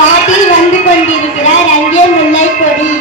காட்டில் வந்து கொண்டிருக்கிறார் அங்கே முல்லை கொடி.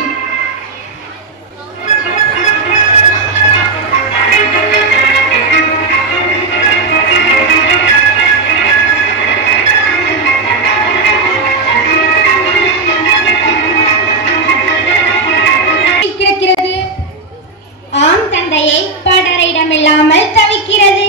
ஆம் தந்தையை, படரிடமில்லாமல் தவிக்கிறது.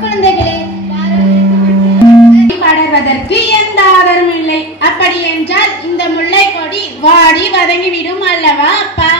குழந்தைகளே, படர்வதற்கு எந்த ஆதாரமும் இல்லை. அப்படி என்றால் இந்த முல்லை கொடி வாடி வதங்கிவிடும் அல்லவா அப்பா?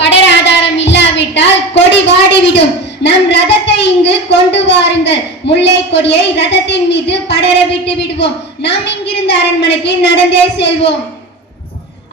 படர் ஆதாரம் இல்லாவிட்டால் கொடி வாடிவிடும். நம் ரதத்தை இங்கு கொண்டு வாருங்கள். முல்லை கொடியை ரதத்தின் மீது படர விட்டு விடுவோம். நாம் இங்கிருந்து அரண்மனைக்கு நடந்தே செல்வோம்.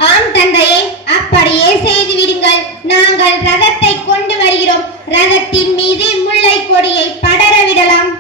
ஆம் தந்தையே, அப்படியே செய்து விடுங்கள். நாங்கள் ரதத்தை கொண்டு வருகிறோம். ரதத்தின் மீது முல்லை கொடியை படர விடலாம்.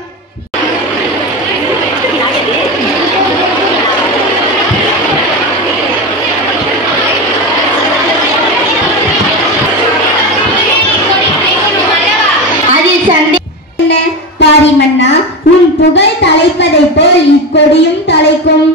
அதில் சந்தேகம் பாரி மன்னா, உன் புகழ் தலைப்பதை போல் இக்கொடியும் தலைக்கும்.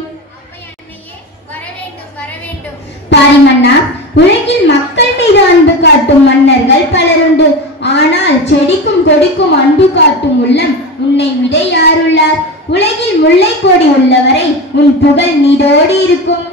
பாரி மன்னா, உலகில் மக்கள் மீது அன்பு காட்டும் மன்னர்கள் பலருண்டு. ஆனால் செடிக்கும் கொடிக்கும் அன்பு காட்டும் உள்ளம் உன்னை விட யாருள்ளார்? உலகில் முல்லை கொடி உள்ளவரை உன் புகழ் நீடோடி இருக்கும்.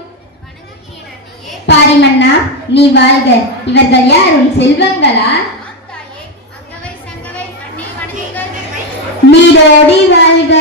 பாரி மன்னா, நீ வாழ்க. இவர்கள் யார், உன் செல்வங்களா? நீடோடி வாழ்க.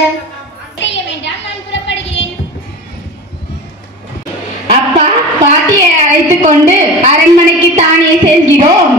அப்பா, பாட்டியை அழைத்துக் கொண்டு அரண்மனைக்கு தானே செல்கிறோம்.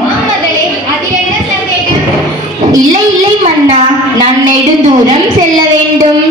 இல்லை இல்லை மன்னா, நான் நெடுந்தூரம் செல்ல வேண்டும்.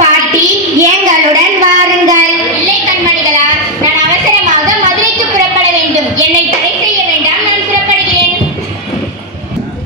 பாட்டி, எங்களுடன் வாருங்கள். இல்லை கண்மணிகளா, நான் அவசரமாக மதுரைக்கு புறப்பட வேண்டும். என்னை தடை செய்ய வேண்டாம், நான் புறப்படுகிறேன்.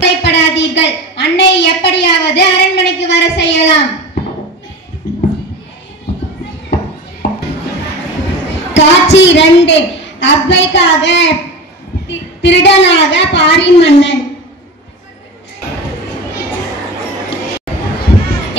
பயப்படாதீர்கள், அன்னை எப்படியாவது அரண்மனைக்கு வர செய்யலாம். காட்சி 2. அவ்வைக்காக திருடனாக பாரி மன்னன்.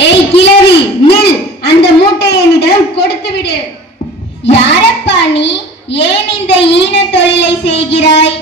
ஏய் கிழவி, நில். அந்த மூட்டையனிடம் கொடுத்து விடு. யாரப்பா நீ? ஏன் இந்த ஈன தொழிலை செய்கிறாய்?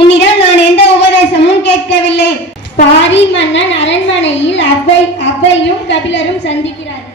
உன்னிடம் நான் எந்த உபதேசமும் கேட்கவில்லை. பாரி மன்னன் அரண்மனையில் அவ்வையும் கபிலரும் சந்திக்கிறார்.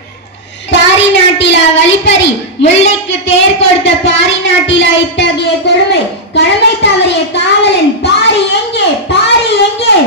பாரி நாட்டிலா வழிப்பறி? முல்லைக்கு தேர் கொடுத்த பாரி நாட்டிலா இத்தகைய கொடுமை? கடமை தவறிய காவலன் பாரி எங்கே? பாரி எங்கே?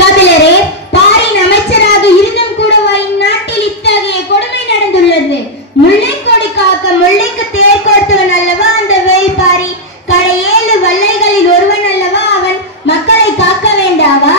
கபிலரே, பாரின் அமைச்சராக இருந்தும் கூடவா இந்நாட்டில் இத்தகைய கொடுமை நடந்துள்ளது? முல்லை கொடி காக்க முல்லைக்கு தேர் கொடுத்தவன் அல்லவா அந்த வேள்பாரி? கடை 7 வல்லைகளில் ஒருவன் அல்லவா அவன்? மக்களை காக்க வேண்டாவா?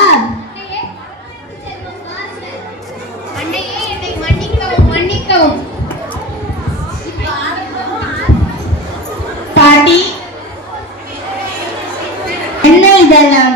பாட்டி, என்ன இதெல்லாம்?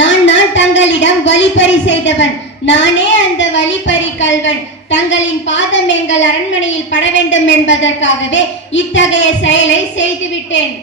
நான் தங்களிடம் வழிப்பறி செய்தவன். நானே அந்த வழிப்பறி கல்வன். தங்களின் பாதம் எங்கள் அரண்மனையில் பட வேண்டும் என்பதற்காகவே இத்தகைய செயலை செய்துவிட்டேன்.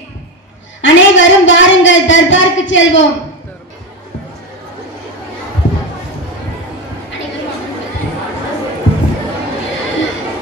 அனைவரும் வாருங்கள், தர்பாருக்கு செல்வோம்.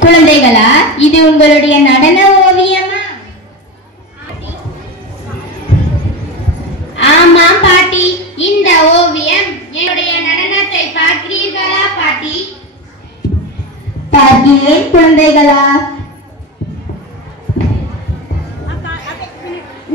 குழந்தைகளா, இது உங்களுடைய நடன ஓவியமா? ஆமாம் பாட்டி, இந்த ஓவியம் என்னுடைய நடனத்தை பார்க்கிறீர்களா பாட்டி? பார்க்கிறேன் குழந்தைகளா.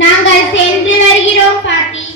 நாங்கள் சென்று வருகிறோம் பாட்டி.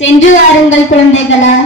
சென்று வாருங்கள் குழந்தைகளா.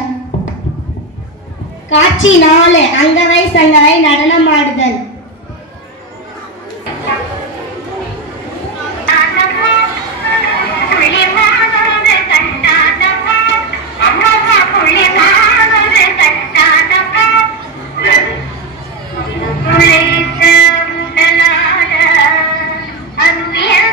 காட்சி 4. அங்கவை சங்கவை நடனமாடுதல்.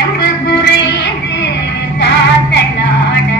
எம்பு குறைந்து காத்தலாட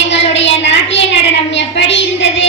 எங்களுடைய நாட்டிய நடனம் எப்படி இருந்தது?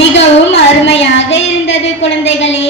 மிகவும் அருமையாக இருந்தது குழந்தைகளே.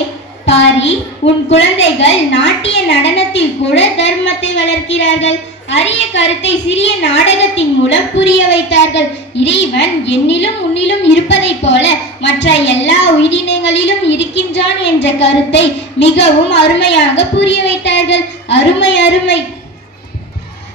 பாரி, உன் குழந்தைகள் நாட்டிய நடனத்தில் கூட தர்மத்தை வளர்க்கிறார்கள். அரிய கருத்தை சிறிய நாடகத்தின் மூலம் புரிய வைத்தார்கள். இறைவன் என்னிலும் உன்னிலும் இருப்பதைப் போல மற்ற எல்லா உயிரினங்களிலும் இருக்கின்றான் என்ற கருத்தை மிகவும் அருமையாக புரிய வைத்தார்கள். அருமை அருமை.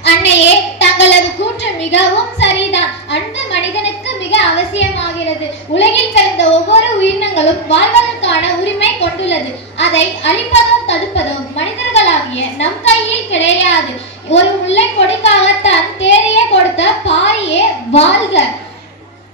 அன்னையே, தங்களது கூற்று மிகவும் சரிதான். அன்பு மனிதனுக்கு மிக அவசியமாகிறது. உலகில் பிறந்த ஒவ்வொரு உயிரினங்களும் வாழ்வதற்கான உரிமை கொண்டுள்ளது. அதை அழிப்பதோ தடுப்பதோ மனிதர்களாகிய நம் கையில் கிடையாது. ஒரு முல்லை கொடிக்காக தன் தேரையே கொடுத்த பாரியே வாழ்க.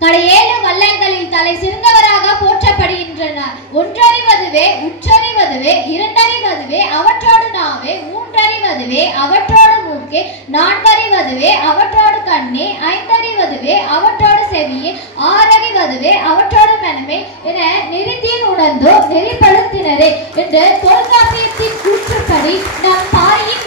கடையேழு வல்லங்களில் தலை சிறந்தவராக போற்றப்படுகின்றனர். ஒன்றறிவதுவே, உற்றறிவதுவே, இரண்டறிவதுவே, அவற்றோடு நாவே, மூன்றறிவதுவே, அவற்றோடு மூக்கே, நான்கறிவதுவே, அவற்றோடு கண்ணே, ஐந்தறிவதுவே, அவற்றோடு செவியே, ஆறறிவதுவே, அவற்றோடு மனமே என நெறித்தீர் உணர்ந்தோ நெறிப்படுத்தினரே என்று தொல்காப்பியத்தின் கூற்றுப்படி நம் பாரியின்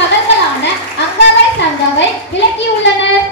மகள்களான அங்கவை சங்கவை விளக்கியுள்ளனர்.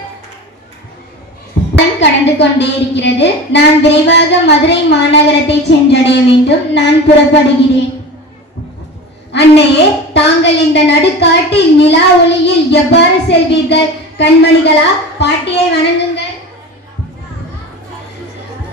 கடந்து கொண்டே இருக்கிறது. நான் விரைவாக மதுரை மாநகரத்தை சென்றடைய வேண்டும். நான் புறப்படுகிறேன். அன்னையே, தாங்கள் இந்த நடுக்காட்டில் நிலா ஒளியில் எவ்வாறு செல்வீர்கள்? கண்மணிகளா, பாட்டியை வணங்குங்கள்.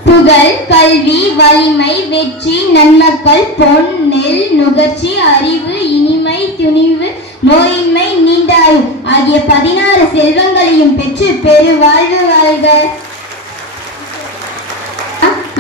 புகழ், கல்வி, வலிமை, வெற்றி, நன்மக்கள், பொன், நெல், நுகர்ச்சி, அறிவு, இனிமை, துணிவு, நோயின்மை, நீண்டாயு ஆகிய 16 செல்வங்களையும் பெற்று பெரு வாழ்வு வாழ்க.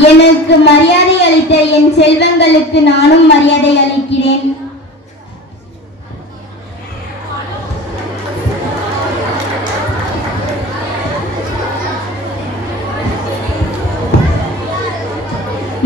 எனக்கு மரியாதை அளித்த என் செல்வங்களுக்கு நானும் மரியாதை அளிக்கிறேன்.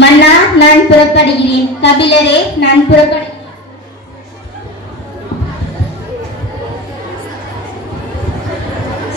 மன்னா, நான் புறப்படுகிறேன். கபிலரே, நான் புறப்படுகிறேன்.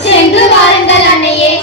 சென்று வாருங்கள் அன்னையே.